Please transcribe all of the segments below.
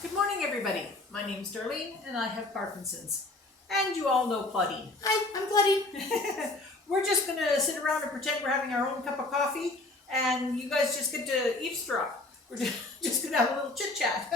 Good morning, everybody. My name's Darlene, and I have Parkinson's. And you all know Claudine. Hi, I'm Claudine. We're just going to sit around and pretend we're having our own cup of coffee, and you guys just get to eavesdrop. We're just going to have a little chit-chat.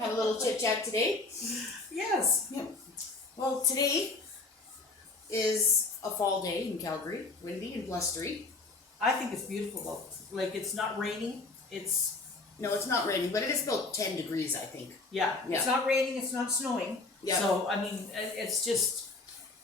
Have a little chit-chat today. Yes. Yep. Well, today is a fall day in Calgary, windy and blustery. I think it's beautiful, though. Like, it's not raining. No, it's not raining, but it is about 10 degrees, I think. Yeah. It's not raining. It's not snowing. Yeah. So, I mean, it's just...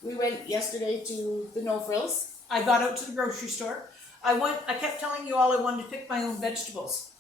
We went yesterday to the No Frills. I got out to the grocery store. I kept telling you all I wanted to pick my own vegetables.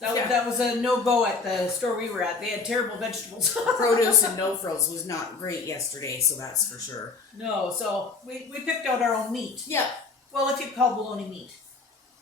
That was a no-go at the store we were at. They had terrible vegetables. Produce and No Frills was not great yesterday, so that's for sure. No, so we picked out our own meat. Yeah. Well, if you call bologna meat.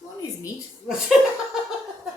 Bologna's meat.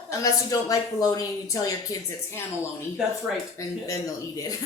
Unless you don't like bologna and you tell your kids it's ham-bologna. That's right. And then they'll eat it.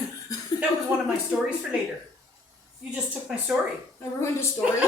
That was one of my stories for later. You just took my story. I ruined a story.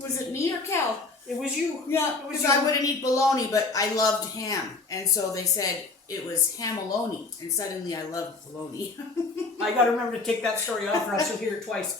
Was it me or Cal? It was you. Yeah, because I wouldn't eat bologna, but I loved ham. And so they said it was ham-bologna. And suddenly I loved bologna. I got to remember to take that story off or else you'll hear it twice.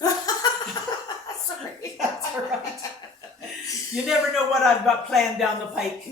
Sorry. That's all right. You never know what I've got planned down the pike.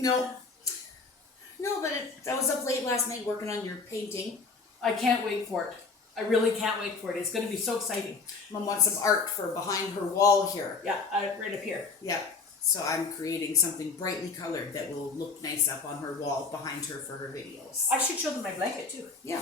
No, but I was up late last night working on your painting. I can't wait for it. I really can't wait for it. It's going to be so exciting. Mom wants some art for behind her wall here. Yeah, right up here. Yeah. So I'm creating something brightly colored that will look nice up on her wall behind her for her videos. I should show them my blanket too. Yeah.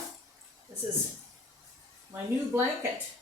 This is my new blanket.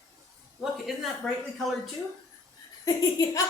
Look, isn't that brightly colored too? Yeah.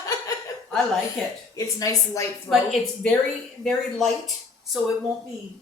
I like it. It's nice light throw. But it's very, very light, so it won't be,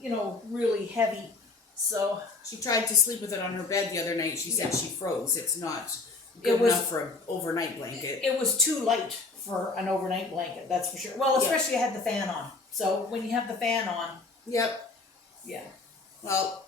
really heavy. So she tried to sleep with it on her bed the other night. She said she froze. It's not good enough for an overnight blanket. It was too light for an overnight blanket, that's for sure. Well, especially I had the fan on. So when you have the fan on. Yep. Yeah. Well,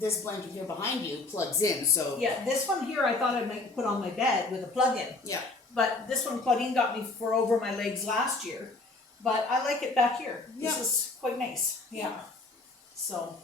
this blanket here behind you plugs in, so. Yeah, this one here I thought I might put on my bed with a plug-in. Yeah. But this one Claudine got me for over my legs last year. But I like it back here. Yeah. This is quite nice. Yeah. So.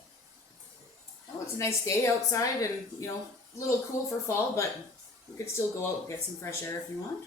Oh, it's a nice day outside and, a little cool for fall, but we could still go out and get some fresh air if you want.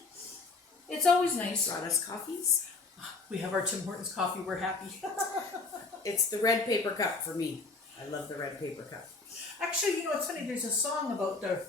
It's always nice. Brought us coffees. We have our Tim Hortons coffee. We're happy. It's the red paper cup for me. I love the red paper cup. Actually, it's funny. There's a song about the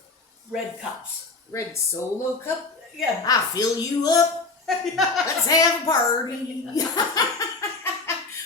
red cups. Red Solo cup. Yeah. I fill you up. Let's have a party.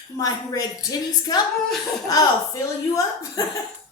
My red tinnies cup. I'll fill you up.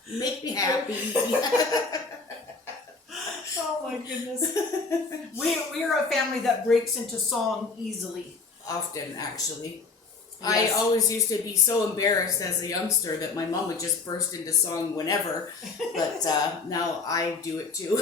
Make me happy. Oh my goodness. We're a family that breaks into song easily. Often, actually. Yes. I always used to be so embarrassed as a youngster that my mom would just burst into song whenever, but now I do it too.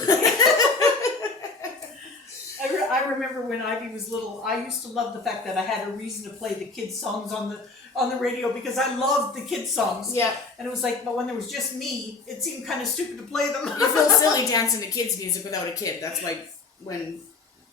I remember when Ivy was little, I used to love the fact that I had a reason to play the kids' songs on the radio because I loved the kids' songs. Yeah. And it was like, but when there was just me, it seemed kind of stupid to play them. You feel silly dancing to kids' music without a kid. That's why when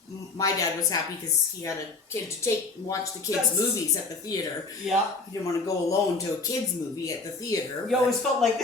my dad was happy because he had a kid to take and watch the kids' movies at the theater. Yeah. He didn't want to go alone to a kids' movie at the theater. You always felt like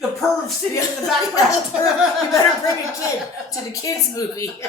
the perv sitting in the background. You better bring a kid to the kids' movie.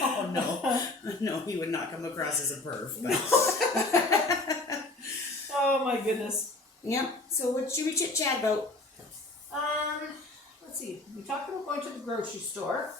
Oh, no. No, he would not come across as a perv. But. Oh, my goodness. Yeah. So what should we chit-chat about? Let's see. We talked about going to the grocery store.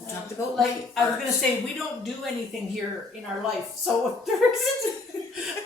We talked about I was going to say, we don't do anything here in our life. So there isn't.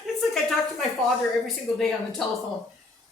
It's like I talk to my father every single day on the telephone.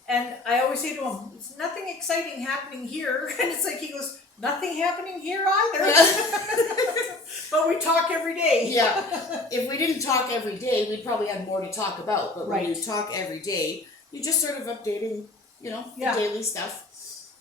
And I always say to him, "It's nothing exciting happening here." And it's like, he goes, "Nothing happening here either." Yeah. But we talk every day. Yeah. If we didn't talk every day, we'd probably have more to talk about. But when Right. you talk every day, you're just sort of updating, the daily stuff.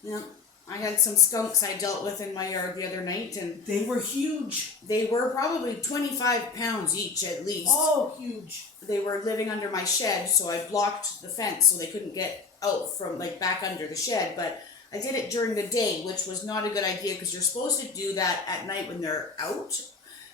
Yeah. I had some skunks I dealt with in my yard the other night, and They were huge. they were probably 25 pounds each at least. Oh, huge. They were living under my shed, so I blocked the fence so they couldn't get out from, back under the shed. But I did it during the day, which was not a good idea because you're supposed to do that at night when they're out.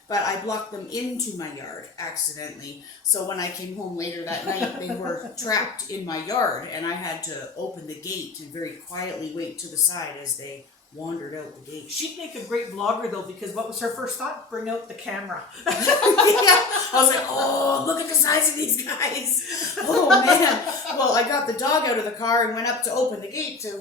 but I blocked them into my yard accidentally. So when I came home later that night, they were trapped in my yard, and I had to open the gate and very quietly wait to the side as they wandered out the gate. She'd make a great vlogger though, because what was her first thought? Bring out the camera. Yeah. I was like, oh, look at the size of these guys. Oh man. Well, I got the dog out of the car and went up to open the gate to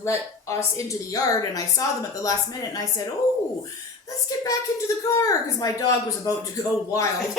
let us into the yard, and I saw them at the last minute, and I said, oh, let's get back into the car, because my dog was about to go wild.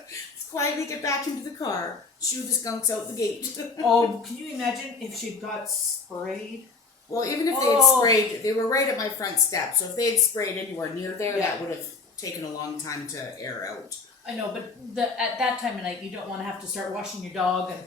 Let's quietly get back into the car. Shoo the skunks out the gate. Oh, can you imagine if she got sprayed? Well, even if they had sprayed, they were right at my front step, so if they had sprayed anywhere near there, that would have taken a long time to air out. I know, but at that time of night, you don't want to have to start washing your dog. And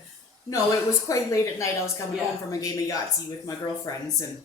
no, it was quite late at night. I was coming home from a game of Yahtzee with my girlfriends, and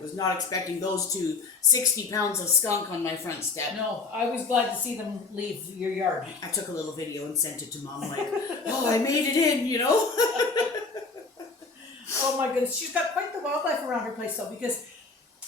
was not expecting those 60 pounds of skunk on my front step. No, I was glad to see them leave your yard. I took a little video and sent it to Mom, like, oh, I made it in, you know? Oh my goodness, she's got quite the wildlife around her place though, because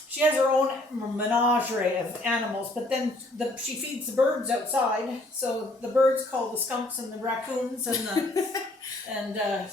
she has her own menagerie of animals, but then she feeds the birds outside, so the birds call the skunks and the raccoons and the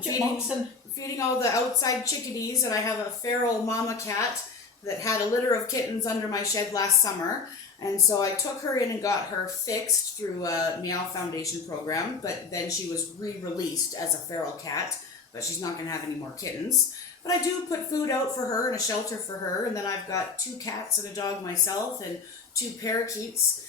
chipmunks and feeding all the outside chickadees, and I have a feral mama cat that had a litter of kittens under my shed last summer, and so I took her in and got her fixed through a Meow Foundation program, but then she was re-released as a feral cat. But she's not going to have any more kittens. But I do put food out for her and a shelter for her, and then I've got 2 cats and a dog myself, and 2 parakeets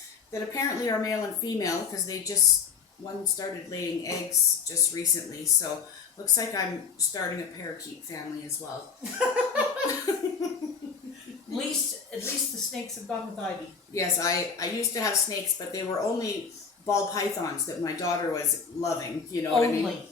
that apparently are male and female, because one started laying eggs just recently, so looks like I'm starting a parakeet family as well. At least the snakes have gone with Ivy. Yes, I used to have snakes, but they were only ball pythons that my daughter was loving, you know what I mean?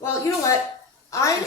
Well, you know what? I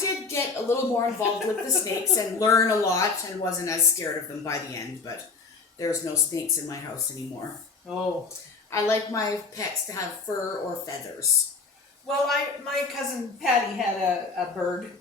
did get a little more involved with the snakes and learn a lot, and wasn't as scared of them by the end, but there's no snakes in my house anymore. Oh. I like my pets to have fur or feathers. Well, my cousin Patty had a bird,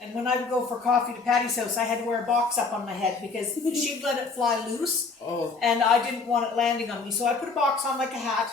and when I would go for coffee to Patty's house, I had to wear a box up on my head because she'd let it fly loose, and I didn't want it landing on me, so I put a box on like a hat,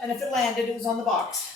and if it landed, it was on the box.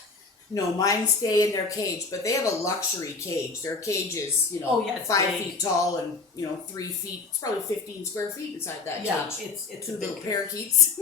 No, mine stay in their cage, but they have a luxury cage. Their cage is, 5 feet tall and, 3 feet. It's probably 15 square feet inside that cage. It's 2 little parakeets.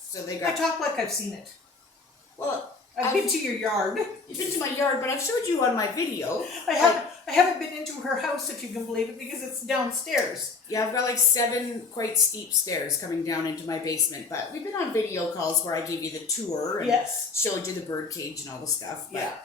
So they got. I talk like I've seen it. Well, I've been to your yard. You've been to my yard, but I've showed you on my video. I haven't been into her house, if you can believe it, because it's downstairs. Yeah, I've got like 7 quite steep stairs coming down into my basement. But we've been on video calls where I gave you the tour and showed you the bird cage and all the stuff. But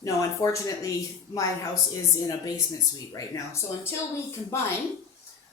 no, unfortunately, my house is in a basement suite right now. So until we combine,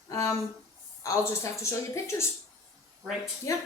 I'll just have to show you pictures. Right. Yeah.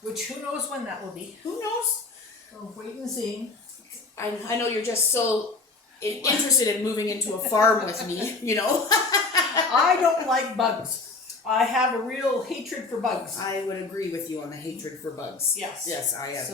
Which, who knows when that will be. Who knows? We'll wait and see. I know you're just so interested in moving into a farm with me, I don't like bugs. I have a real hatred for bugs. I would agree with you on the hatred for bugs. Yes. Yes, I am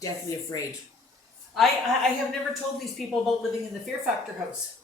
deathly afraid. I have never told these people about living in the Fear Factor house.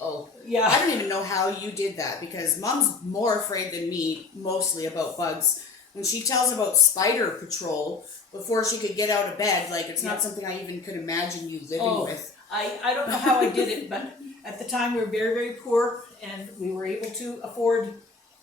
Oh. Yeah. I don't even know how you did that, because Mom's more afraid than me, mostly about bugs. When she tells about spider patrol before she could get out of bed, like, it's not something I even could imagine you living with. I don't know how I did it, but at the time we were very, very poor, and we were able to afford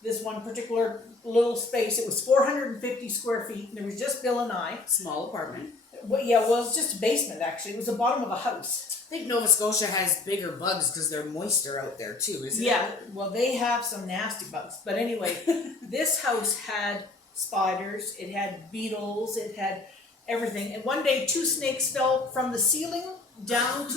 this one particular little space. It was 450 square feet, and there was just Bill and I. Small apartment. Well, it was just a basement, actually. It was the bottom of a house. I think Nova Scotia has bigger bugs because they're moister out there, too, isn't it? Yeah, well, they have some nasty bugs. But anyway, this house had spiders, it had beetles, it had everything. And one day, 2 snakes fell from the ceiling down to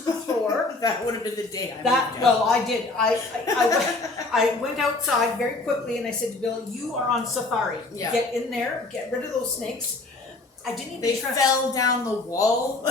the floor. That would have been the day I Well, I did. I went outside very quickly and I said to Bill, "You are on safari. Get in there, get rid of those snakes." I didn't even They fell down the wall.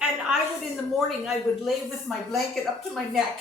And I would, in the morning, I would lay with my blanket up to my neck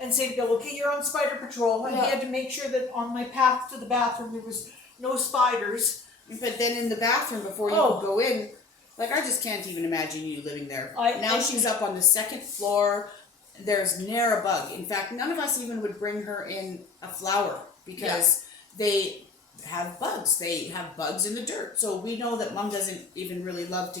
and say to Bill, "Okay, you're on spider patrol." And he had to make sure that on my path to the bathroom there was no spiders. But then in the bathroom before you could go in, like, I just can't even imagine you living there. Now she's up on the 2nd floor. There's ne'er a bug. In fact, none of us even would bring her in a flower because they have bugs. They have bugs in the dirt. So we know that Mom doesn't even really love to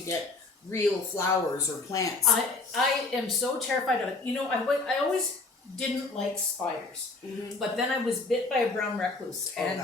get real flowers or plants. I am so terrified of it. You know, I always didn't like spiders, but then I was bit by a brown recluse, and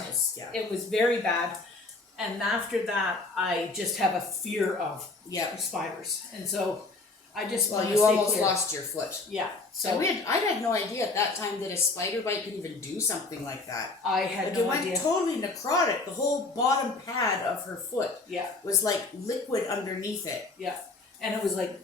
it was very bad. And after that, I just have a fear of spiders, and so I just you almost lost your foot. Yeah. So I had no idea at that time that a spider bite could even do something like that. I had no idea. It went totally necrotic. The whole bottom pad of her foot was like liquid underneath it. Yeah, and it was like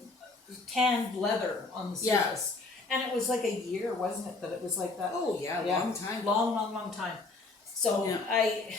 tanned leather on the surface. And it was like a year, wasn't it, that it was like that? Oh yeah, long time. Long time. So I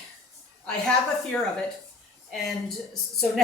have a fear of it, and so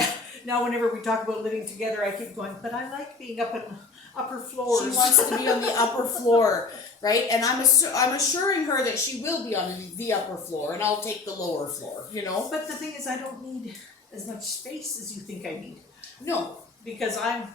now whenever we talk about living together, I keep going, but I like being up on upper floors. She wants to be on the upper floor, right? And I'm assuring her that she will be on the upper floor, and I'll take the lower floor, you know? But the thing is, I don't need as much space as you think I need. No. Because I'm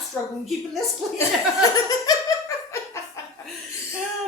struggling keeping this clean.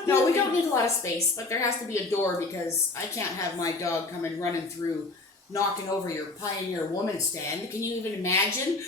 No, we don't need a lot of space, but there has to be a door because I can't have my dog coming running through, knocking over your Pioneer Woman stand. Can you even imagine?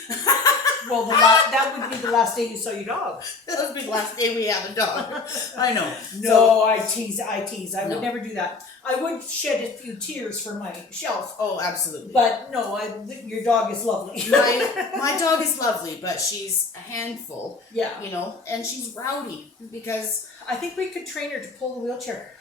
Well, that would be the last day you saw your dog. That would be the last day we have a dog. I know. No, I tease. I would never do that. I would shed a few tears for my shelf. Oh, absolutely. But no, your dog is lovely. My dog is lovely, but she's a handful. Yeah. You know, and she's rowdy because I think we could train her to pull the wheelchair.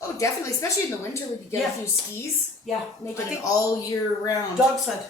Oh, definitely. Especially in the winter, we could get a few skis. Yeah. Make it an all year round. Dog sled.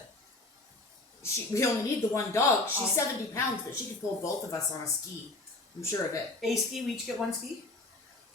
We only need the one dog. She's 70 pounds, but she could pull both of us on a ski. I'm sure of it. A ski, we each get one ski?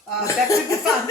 That could be fun.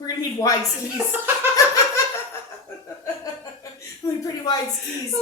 We're going to need wide skis. We need pretty wide skis.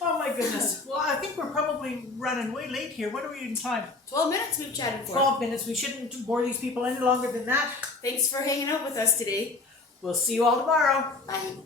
Oh my goodness. Well, I think we're probably running way late here. What are we in time? 12 minutes we've chatted for. 12 minutes. We shouldn't bore these people any longer than that. Thanks for hanging out with us today. We'll see you all tomorrow. Bye.